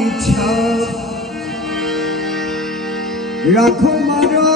ইচ্ছা রাখো মারো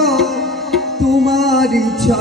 তোমার ইচ্ছা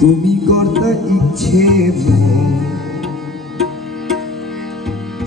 তুমি কর্তা ইচ্ছে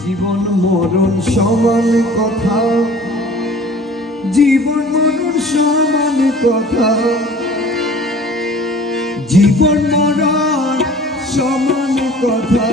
জীবন মরণ সমান কথা জীবন মরণ সমান কথা জীবন মরণ সমান কথা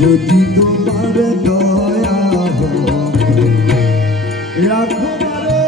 যদি তোমার দয়া রাখো মারো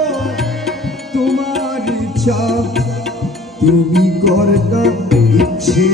তোমার ইচ্ছা তুমি কর্তা ইচ্ছে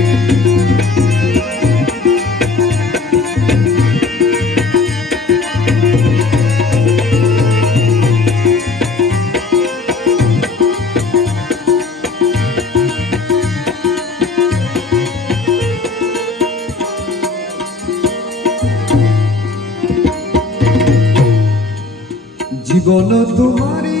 জীবন তোমারি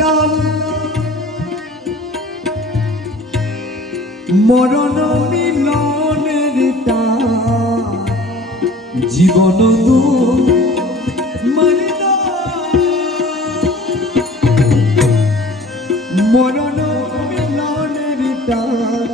দান মরণ মিলনের টান জীবন তোমারি দান মরণ মিলনের টান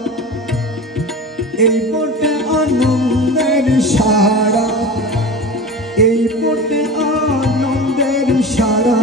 এই পথে আনন্দের সারা এই পথে আনন্দের সারা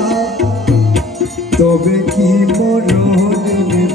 তবে কি মরণের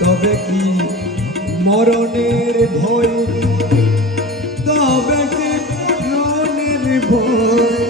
তবে কি মরণের ভয় তবে কি মরণের ভয়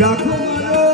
রাখো মারো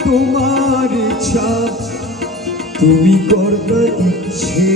তোমার ইচ্ছা তুমি করবে ইচ্ছে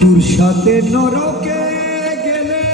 তোর সাথে নরকে গেলে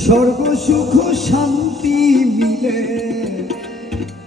স্বর্গ সুখ শান্তি মিলে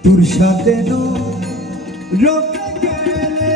তোর সাথে নরকে গেলে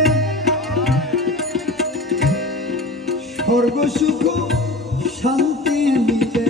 স্বর্গ সুখ শান্তি মিলে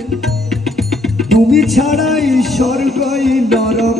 তুমি ছাড়াই স্বর্গই নরক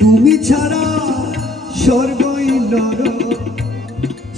তুমি ছাড়া স্বর্গই নরক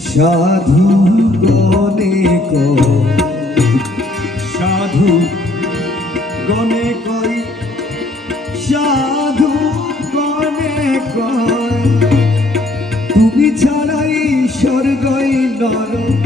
সাধু গণে সাধু গণে কই সাধু গণে কয় তুমি ছাড়াই স্বর্গই নরক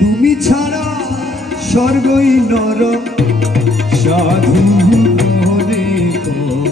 তুমি ছাড়া স্বর্গই নরক সাধু গণে কয়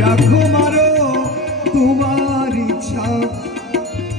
রাখো মারো তোমার ইচ্ছা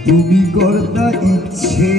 তুমি কর্তা ইচ্ছে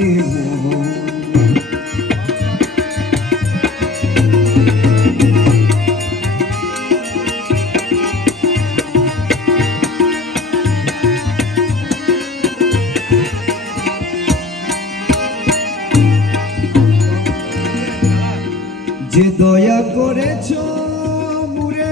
যে দয়া করেছ মুরে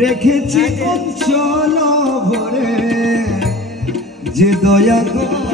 রেখেছি অঞ্চল ভরে যে দয়া করেছি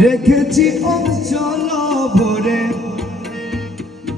রেখেছি অঞ্চল ভরে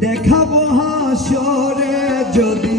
দেখাবো হাসরে যদি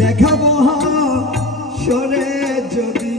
দেখাবো হাসরে যদি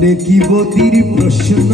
নেকি বদির প্রশ্ন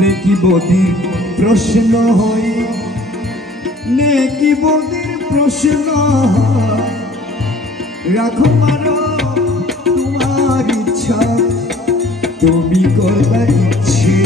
নেকি বদির প্রশ্ন হই নেকি বদির প্রশ্ন রাখো মারো তোমার ইচ্ছা তুমি করবার ইচ্ছে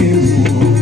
মোর।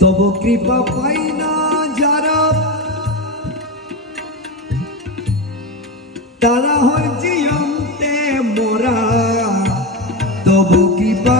তব কৃপা পাই না যারা তারা হয় জিয়ন্তে মোরা। তব কৃপা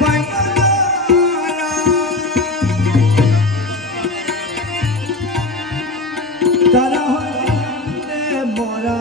পাই না যারা তারা হয় জিয়ন্তে মোরা।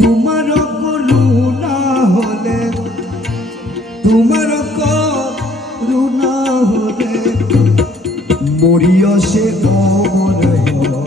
তোমার করুণা হলে তোমার করুণা হলে মরিয় সে অমর হয়,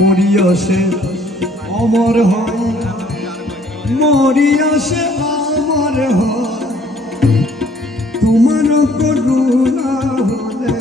মরিয় সে অমর হয়, মরিয় সে অমর হয়। তোমার করুণা হলে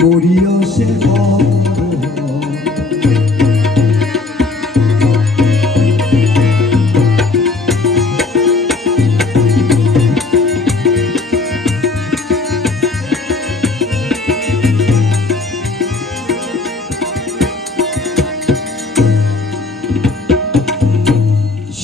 মরিয় সে অমর হয়।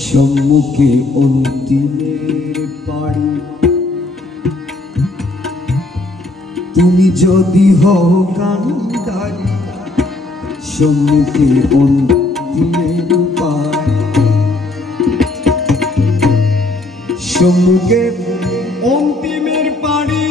সম্মুখে অন্তিমের পাড়ি তুমি যদি হও কান্ডারি। সম্মুখে অন্তিমের পাড়ি সম্মুখে অন্তিমের পাড়ি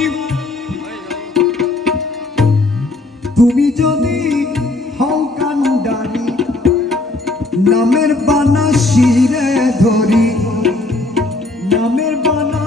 তুমি যদি হও কান্ডারি। নামের বানা শিরে ধরি, নামের বানা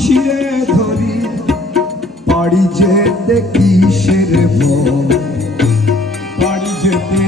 শিরে ধরি। পাড়ি যেতে কিসের ভয়, পাড়ি যেতে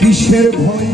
কিসের ভয়,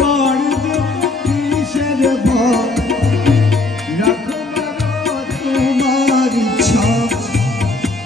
পাড়ি যেতে কিসের ভয়। রাখো তোমার ইচ্ছা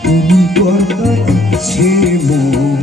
তুমি করবার ইচ্ছে মোর।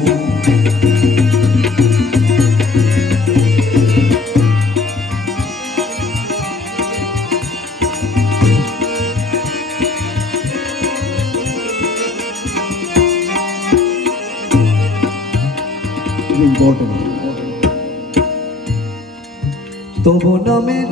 তব নামের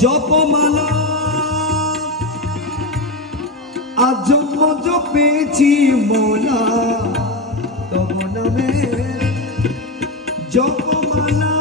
জপমালা আজ জন্ম জপেছি মোলা। তব নামের জপমালা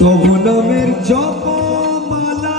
তব নামের জপমালা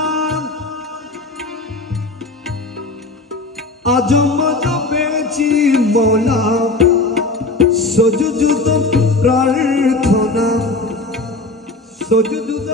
আজম জপেছি মোলা। সজুজুত প্রার্থনা, সজুজুত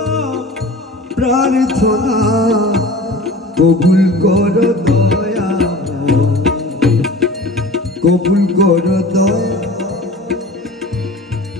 প্রার্থনা কবুল কর দয়া, কবুল কর দয়া,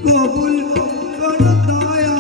কবুল কর দয়া,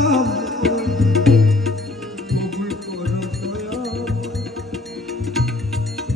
কবুল কর দয়া,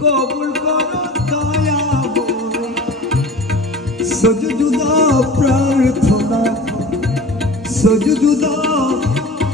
কবুল কর দয়া। সজুজুদা প্রার্থনা, সজুজুদা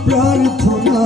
প্রার্থনা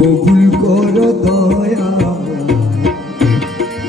কবুল কর দয়া।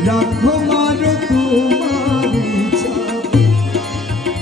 রাখো মার তোমার ইচ্ছা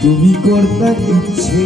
তুমি করতে ইচ্ছে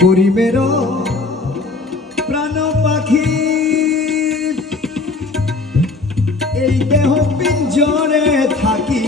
করিমের প্রাণ পাখি এই দেহ পিঞ্জরে থাকি।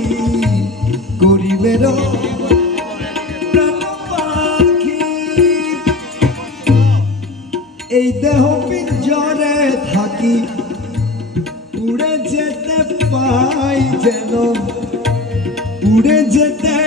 করিমের প্রাণ পাখি এই দেহ থাকি উড়ে যেতে পাই যেন, উড়ে যেতে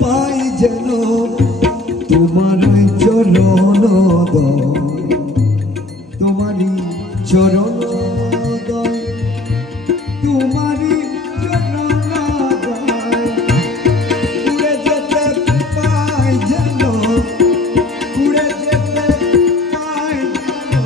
পাই যেন তোমার চরণ দয়, তোমারই চরণ দয়, তোমারই চরণ দয়। উড়ে যেতে পাই যেন, উড়ে যেতে পাই যেন,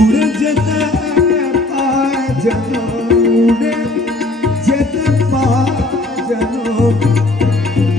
উড়ে যেতে পাই যেন, উড়ে যেতে পাই যেন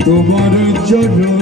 তোমার চরণ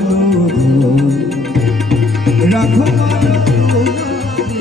রাখো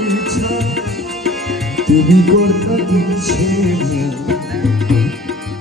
ইচ্ছা, তুমি কর্তা দিচ্ছে,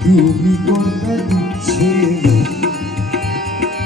তুমি কর্তা দিচ্ছে,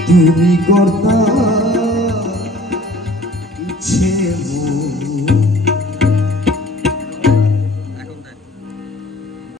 তুমি কর্তা